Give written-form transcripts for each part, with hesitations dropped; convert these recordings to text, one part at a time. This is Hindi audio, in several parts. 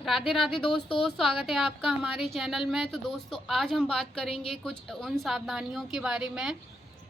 राधे राधे दोस्तों, स्वागत है आपका हमारे चैनल में। तो दोस्तों आज हम बात करेंगे कुछ उन सावधानियों के बारे में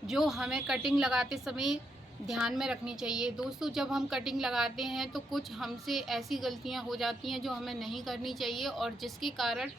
जो हमें कटिंग लगाते समय ध्यान में रखनी चाहिए। दोस्तों जब हम कटिंग लगाते हैं तो कुछ हमसे ऐसी गलतियां हो जाती हैं जो हमें नहीं करनी चाहिए और जिसके कारण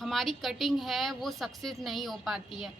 हमारी कटिंग है वो सक्सेस नहीं हो पाती है।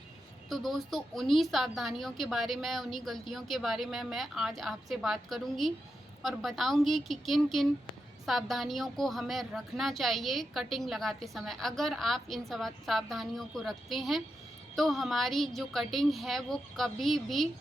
तो दोस्तों उन्हीं सावधानियों के बारे में, उन्हीं गलतियों के बारे में मैं आज आपसे बात करूंगी और बताऊंगी कि किन किन सावधानियों को हमें रखना चाहिए कटिंग लगाते समय। अगर आप इन सावधानियों को रखते हैं तो हमारी जो कटिंग है वो कभी भी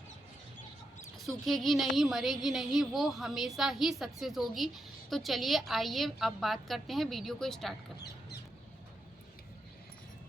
सूखेगी नहीं, मरेगी नहीं, वो हमेशा ही सक्सेस होगी। तो चलिए आइए अब बात करते हैं, वीडियो को स्टार्ट करते हैं।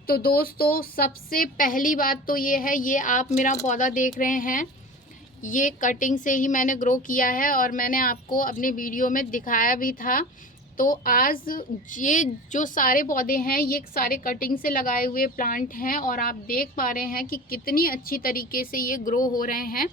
तो दोस्तों सबसे पहली बात तो ये है, ये आप मेरा पौधा देख रहे हैं, ये कटिंग से ही मैंने ग्रो किया है और मैंने आपको अपने वीडियो में दिखाया भी था। तो आज ये जो सारे पौधे हैं ये सारे कटिंग से लगाए हुए प्लांट हैं और आप देख पा रहे हैं कि कितनी अच्छी तरीके से ये ग्रो हो रहे हैं।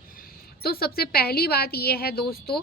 तो सबसे पहली बात ये है दोस्तों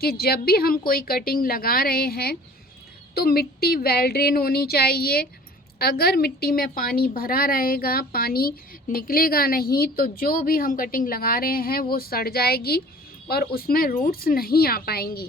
कि जब भी हम कोई कटिंग लगा रहे हैं तो मिट्टी वेल ड्रेन होनी चाहिए। अगर मिट्टी में पानी भरा रहेगा, पानी निकलेगा नहीं, तो जो भी हम कटिंग लगा रहे हैं वो सड़ जाएगी और उसमें रूट्स नहीं आ पाएंगी।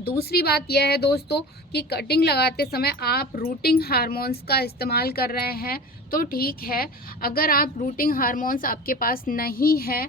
दूसरी बात यह है दोस्तों कि कटिंग लगाते समय आप रूटिंग हार्मोन्स का इस्तेमाल कर रहे हैं तो ठीक है। अगर आप रूटिंग हार्मोन्स आपके पास नहीं है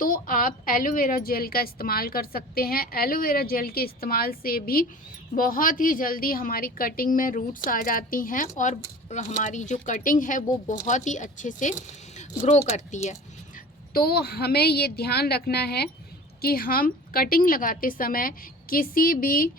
तो आप एलोवेरा जेल का इस्तेमाल कर सकते हैं। एलोवेरा जेल के इस्तेमाल से भी बहुत ही जल्दी हमारी कटिंग में रूट्स आ जाती हैं और हमारी जो कटिंग है वो बहुत ही अच्छे से ग्रो करती है। तो हमें ये ध्यान रखना है कि हम कटिंग लगाते समय किसी भी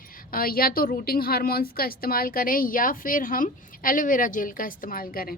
या तो रूटिंग हार्मोन्स का इस्तेमाल करें या फिर हम एलोवेरा जेल का इस्तेमाल करें।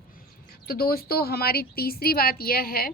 तो दोस्तों हमारी तीसरी बात यह है,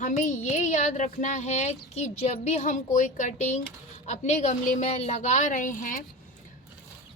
हमें ये याद रखना है कि जब भी हम कोई कटिंग अपने गमले में लगा रहे हैं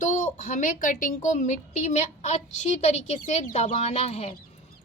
तो हमें कटिंग को मिट्टी में अच्छी तरीके से दबाना है।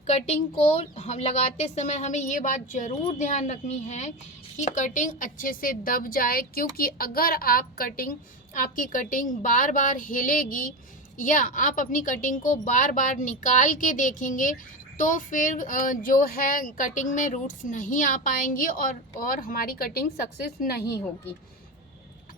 कटिंग को हम लगाते समय हमें ये बात ज़रूर ध्यान रखनी है कि कटिंग अच्छे से दब जाए, क्योंकि अगर आपकी कटिंग बार बार हिलेगी या आप अपनी कटिंग को बार बार निकाल के देखेंगे तो फिर जो है कटिंग में रूट्स नहीं आ पाएंगी और हमारी कटिंग सक्सेस नहीं होगी।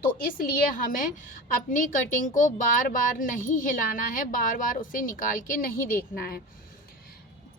तो इसलिए हमें अपनी कटिंग को बार बार नहीं हिलाना है, बार बार उसे निकाल के नहीं देखना है।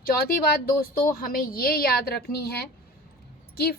चौथी बात दोस्तों हमें ये याद रखनी है कि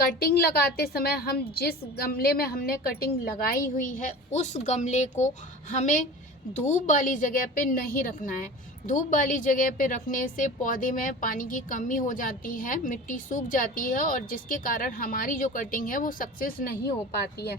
कटिंग लगाते समय हम जिस गमले में हमने कटिंग लगाई हुई है उस गमले को हमें धूप वाली जगह पे नहीं रखना है। धूप वाली जगह पे रखने से पौधे में पानी की कमी हो जाती है, मिट्टी सूख जाती है और जिसके कारण हमारी जो कटिंग है वो सक्सेस नहीं हो पाती है।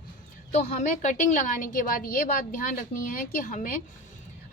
तो हमें कटिंग लगाने के बाद ये बात ध्यान रखनी है कि हमें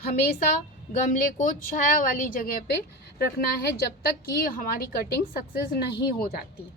हमेशा गमले को छाया वाली जगह पे रखना है जब तक कि हमारी कटिंग सक्सेस नहीं हो जाती।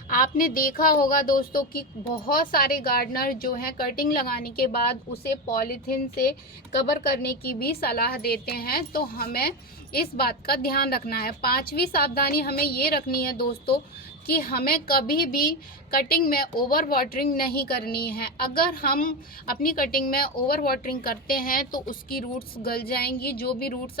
आपने देखा होगा दोस्तों कि बहुत सारे गार्डनर जो हैं कटिंग लगाने के बाद उसे पॉलीथीन से कवर करने की भी सलाह देते हैं। तो हमें इस बात का ध्यान रखना है। पांचवी सावधानी हमें ये रखनी है दोस्तों कि हमें कभी भी कटिंग में ओवर वाटरिंग नहीं करनी है। अगर हम अपनी कटिंग में ओवर वाटरिंग करते हैं तो उसकी रूट्स गल जाएंगी, जो भी रूट्स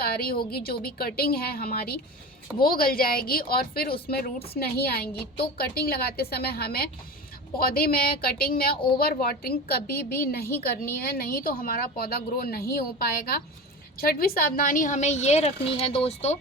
आ रही होगी, जो भी कटिंग है हमारी वो गल जाएगी और फिर उसमें रूट्स नहीं आएंगी। तो कटिंग लगाते समय हमें पौधे में कटिंग में ओवर वाटरिंग कभी भी नहीं करनी है, नहीं तो हमारा पौधा ग्रो नहीं हो पाएगा। छठवीं सावधानी हमें ये रखनी है दोस्तों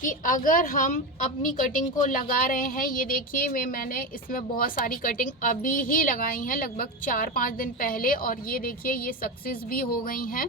कि अगर हम अपनी कटिंग को लगा रहे हैं, ये देखिए मैंने इसमें बहुत सारी कटिंग अभी ही लगाई हैं, लगभग 4-5 दिन पहले, और ये देखिए ये सक्सेस भी हो गई हैं।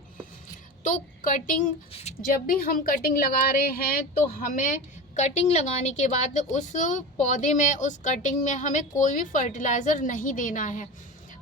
तो कटिंग जब भी हम कटिंग लगा रहे हैं तो हमें कटिंग लगाने के बाद उस पौधे में, उस कटिंग में हमें कोई भी फर्टिलाइज़र नहीं देना है।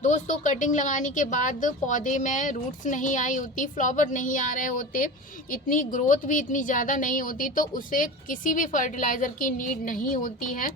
दोस्तों कटिंग लगाने के बाद पौधे में रूट्स नहीं आई होती, फ्लावर नहीं आ रहे होते, इतनी ग्रोथ भी इतनी ज़्यादा नहीं होती, तो उसे किसी भी फर्टिलाइज़र की नीड नहीं होती है।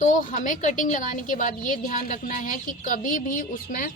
तो हमें कटिंग लगाने के बाद ये ध्यान रखना है कि कभी भी उसमें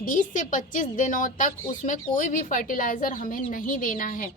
20 से 25 दिनों तक उसमें कोई भी फर्टिलाइज़र हमें नहीं देना है।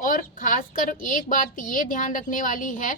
और ख़ासकर एक बात ये ध्यान रखने वाली है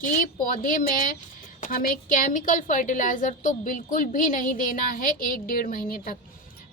कि पौधे में हमें केमिकल फर्टिलाइज़र तो बिल्कुल भी नहीं देना है 1-1.5 महीने तक।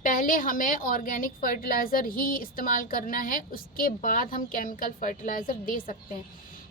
पहले हमें ऑर्गेनिक फर्टिलाइज़र ही इस्तेमाल करना है, उसके बाद हम केमिकल फर्टिलाइज़र दे सकते हैं।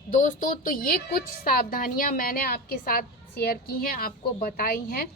दोस्तों, तो ये कुछ सावधानियां मैंने आपके साथ शेयर की हैं, आपको बताई हैं।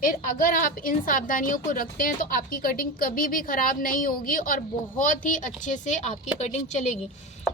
फिर अगर आप इन सावधानियों को रखते हैं तो आपकी कटिंग कभी भी ख़राब नहीं होगी और बहुत ही अच्छे से आपकी कटिंग चलेगी।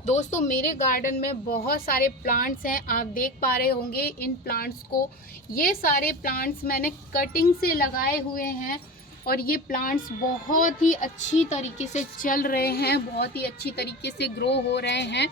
दोस्तों, मेरे गार्डन में बहुत सारे प्लांट्स हैं, आप देख पा रहे होंगे इन प्लांट्स को। ये सारे प्लांट्स मैंने कटिंग से लगाए हुए हैं और ये प्लांट्स बहुत ही अच्छी तरीके से चल रहे हैं, बहुत ही अच्छी तरीके से ग्रो हो रहे हैं।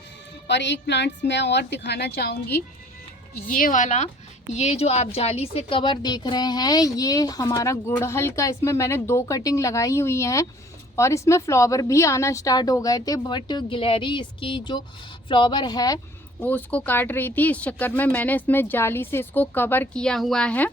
और एक प्लांट्स मैं और दिखाना चाहूँगी, ये वाला, ये जो आप जाली से कवर देख रहे हैं, ये हमारा गुड़हल का, इसमें मैंने 2 कटिंग लगाई हुई हैं और इसमें फ्लावर भी आना स्टार्ट हो गए थे, बट गिलहरी इसकी जो फ्लावर है वो उसको काट रही थी। इस चक्कर में मैंने इसमें जाली से इसको कवर किया हुआ है।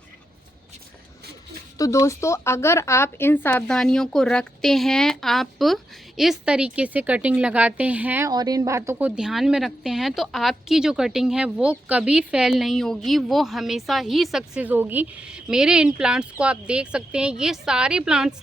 तो दोस्तों, अगर आप इन सावधानियों को रखते हैं, आप इस तरीके से कटिंग लगाते हैं और इन बातों को ध्यान में रखते हैं, तो आपकी जो कटिंग है वो कभी फेल नहीं होगी, वो हमेशा ही सक्सेस होगी। मेरे इन प्लांट्स को आप देख सकते हैं, ये सारे प्लांट्स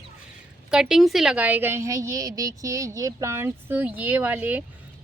कटिंग से लगाए गए हैं। ये देखिए, ये प्लांट्स, ये वाले,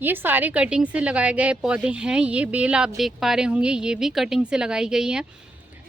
ये सारे कटिंग से लगाए गए पौधे हैं। ये बेल आप देख पा रहे होंगे, ये भी कटिंग से लगाई गई है।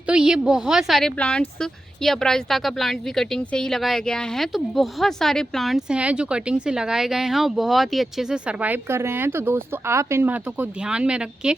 तो ये बहुत सारे प्लांट्स, ये अपराजिता का प्लांट भी कटिंग से ही लगाया गया है। तो बहुत सारे प्लांट्स हैं जो कटिंग से लगाए गए हैं और बहुत ही अच्छे से सर्वाइव कर रहे हैं। तो दोस्तों, आप इन बातों को ध्यान में रख के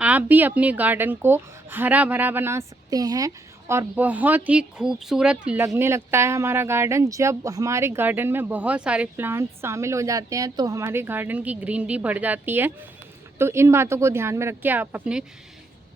आप भी अपने गार्डन को हरा भरा बना सकते हैं और बहुत ही खूबसूरत लगने लगता है हमारा गार्डन। जब हमारे गार्डन में बहुत सारे प्लांट्स शामिल हो जाते हैं तो हमारे गार्डन की ग्रीनरी बढ़ जाती है। तो इन बातों को ध्यान में रख के आप अपने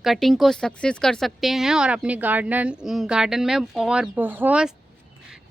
कटिंग को सक्सेस कर सकते हैं और अपने गार्डन में और बहुत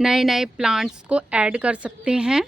नए नए प्लांट्स को ऐड कर सकते हैं।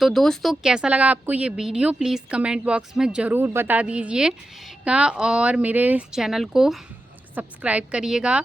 तो दोस्तों, कैसा लगा आपको ये वीडियो, प्लीज़ कमेंट बॉक्स में ज़रूर बता दीजिएगा और मेरे चैनल को सब्सक्राइब करिएगा,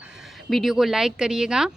वीडियो को लाइक करिएगा।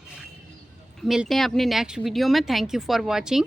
मिलते हैं अपने नेक्स्ट वीडियो में। Thank you for watching.